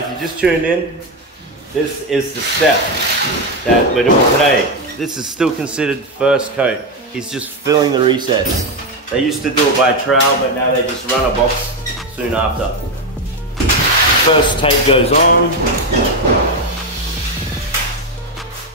if you just tuned in, this is the step that we're doing today. This is still considered first coat. He's just filling the recess. They used to do it by trowel, but now they just run a box soon after. First tape goes on.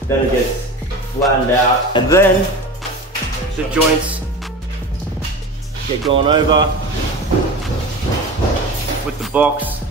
Then it gets flattened out. And then the joints get gone over with the box.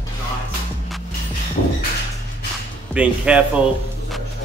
Being careful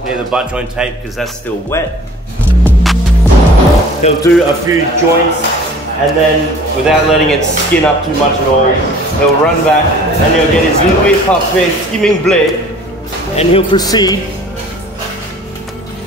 near the butt joint tape because that's still wet. He'll do a few joints and then without letting it skin up too much at all, he'll run back and he'll get his little Parfait skimming blade and he'll proceed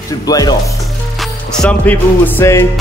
to blade off. Some people will say,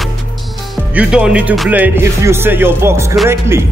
you don't need to blade if you set your box correctly.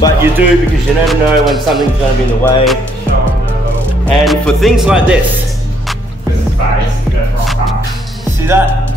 But you do because you never know when something's going to be in the way. And for things like this, see that?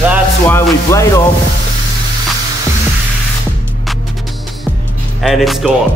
That's why we blade off and it's gone.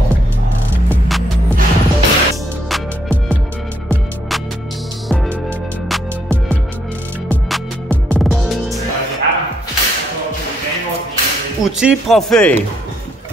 Outil Parfait,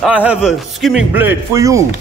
I have a skimming blade for you.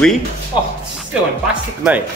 We? Oh, it's still in plastic. Mate,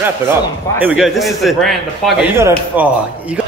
wrap it up. Here we go. This is the brand, the plug-in. Oh, you gotta. Oh, you got.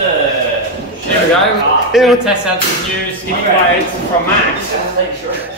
Here we go. We're gonna test out the new skimming blades from Max.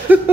Here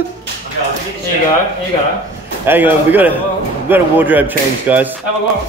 you go. Here you go. Hang on, we got a wardrobe change, guys. Have a look.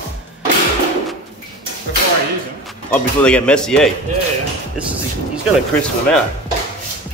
Before I use them. Oh, before they get messy, eh? Yeah. This is. He's gonna crisp them out.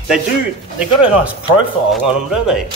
They do. They got a nice profile on them, don't they?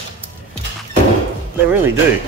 They really do.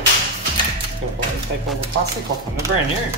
Take all the plastic off them. They're brand new.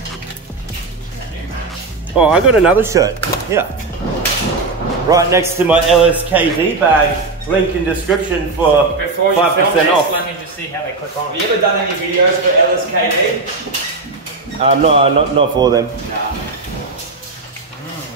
Oh, I got another shirt. Here. Right next to my LSKD bag. Link in description for 5% off. Let me just see how they click on. Have you ever done any videos for LSKD? Not for them. Nah.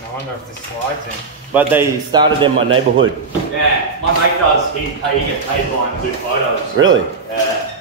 I wonder if this slides in. But they started in my neighborhood. Yeah, my mate does. He gets paid by him to do photos. Really? Yeah.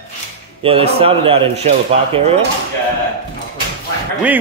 Yeah, they started out in Shelter Park area. Yeah. Oui.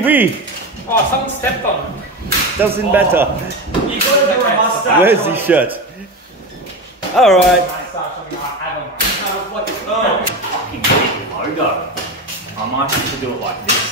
Oh, someone stepped on him. Doesn't matter. You gotta do a mustache. Where's his shirt? Alright. Fucking big logo. I might have to do it like this.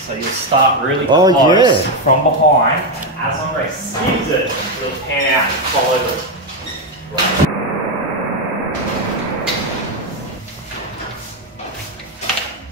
So you'll start really close from behind. As Andre skims it, you'll pan out and follow the.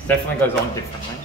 Definitely goes on differently.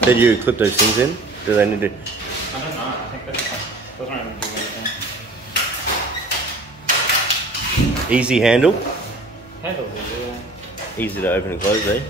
Did you clip those things in? Do they need to? I don't know. I think that doesn't really do anything. Easy handle. Handles easy, yeah. Easy to open and close, eh?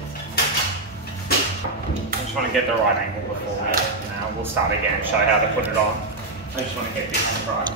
I just want to get the right angle before we. Now we'll start again. Show how to put it on. I just want to get this right.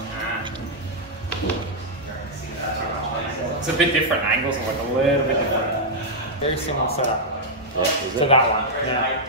It's a bit different. Angles are like a little bit different. Very similar setup to that one. Yeah.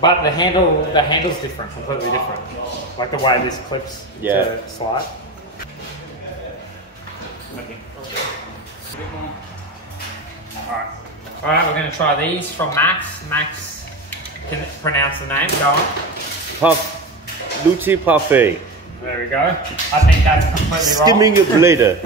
But the handle's different, completely different. Like the way this clips to slide. Okay. Alright, we're going to try these from Max. Max can pronounce the name. Go on. Outil Parfait. There we go. I think that's completely wrong. Skimming a blader.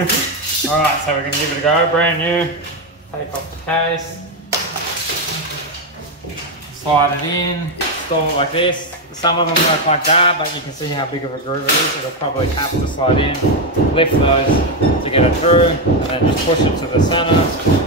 Alright, so we're going to give it a go. Brand new. Take off the case. Slide it in. Install it like this. Some of them work like that, but you can see how big of a groove it is. It'll probably have to slide in. Lift those to get it through. And then just push it to the center.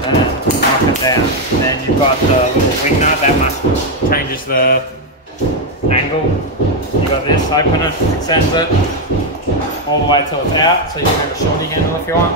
And then knock it down. And then you've got the little wing nut. That changes the angle. You got this. Open it. Extend it. All the way till it's out. So you can have a shorty handle if you want.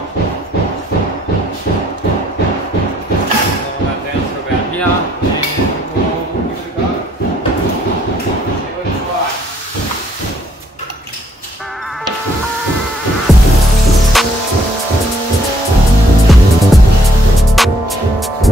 Lower that down to about here.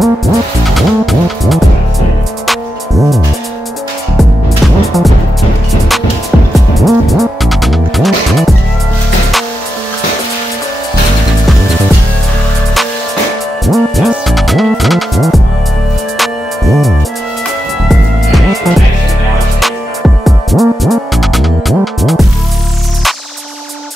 What?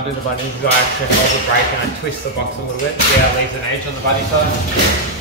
I do the bunnies is I actually hold the brake and I twist the box a little bit. See how it leaves an edge on the buddy side?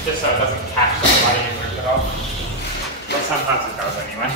Just so it doesn't catch the buddy and rip it off. But sometimes it does anyway.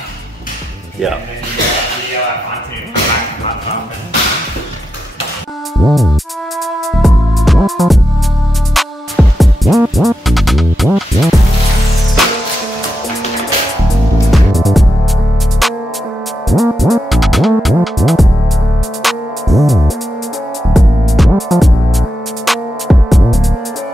Yeah. And then you yell at Monty and come back and hunt up and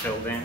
filled in.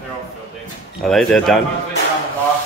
They're all filled in. Are they? They're done? When you're on the box,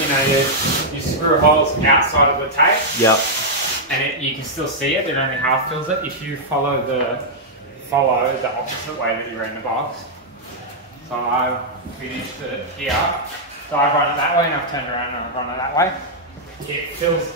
you know, you screw holes outside of the tape. Yep. And you can still see it, it only half fills it if you follow the opposite way that you're in the box. So I finished it here. So I've run it that way and I've turned around and I've run it that way. It fills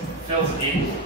in.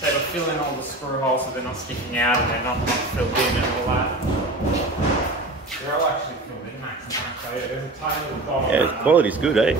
So it'll fill in all the screw holes so they're not sticking out and they're not filled in and all that. They're all actually filled in, Max. So yeah, there's a tiny little dot. Yeah, the quality's good, eh?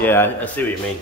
Yeah, I see what you mean.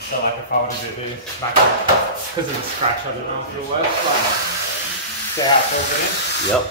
So like if I were to do this back because of the scratch, I don't know if it'll work. But see how it fills it in? Yep.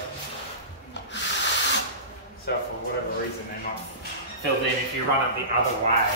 So for whatever reason they're not filled in if you run it the other way.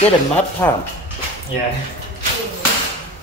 Get a mud pump. Yeah.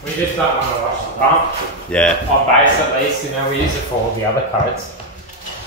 We just don't want to wash the pump. Yeah. On base at least, you know, we use it for all the other coats.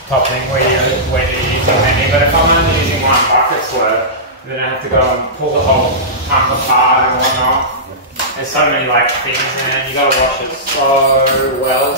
Top thing where you're using many, but if I'm only using one bucket's worth, then I have to go and pull the whole pump apart and whatnot. There's so many like things in it, you gotta wash it so well,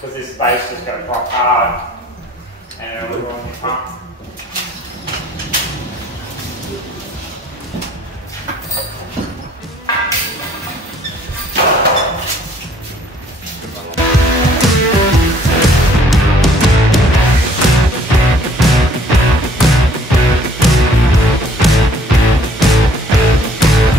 because this base just got quite hard and it'll ruin the pump.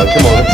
Come on.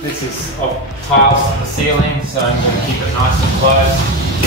This is of tiles on the ceiling, so I'm going to keep it nice and close.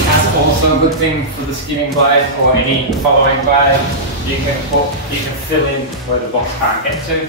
That's also a good thing for the skimming blade or any following blade. You can fill in where the box can't get to.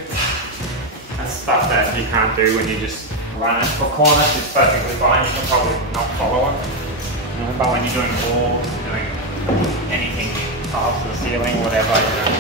That's stuff that you can't do when you just run it. For corners, it's perfectly fine. You can probably not follow it. But when you're doing walls, doing anything, tiles to the ceiling, whatever, you know,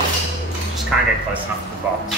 just can't get close enough to the box.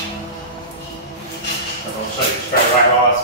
But I'll show you straight away while I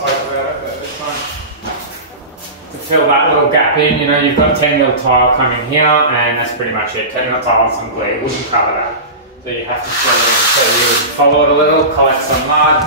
fill that little gap in. You know, you've got 10mm tile coming here, and that's pretty much it. 10mm tile and some glue wouldn't cover that. So you have to fill it in. So you follow it a little, collect some mud,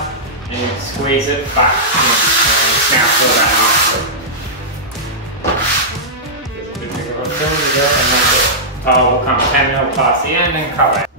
and you squeeze it back in, and it's now fill that nicely. Just a bit bigger of a fill, and then the tile will come 10mm past the end and cover it.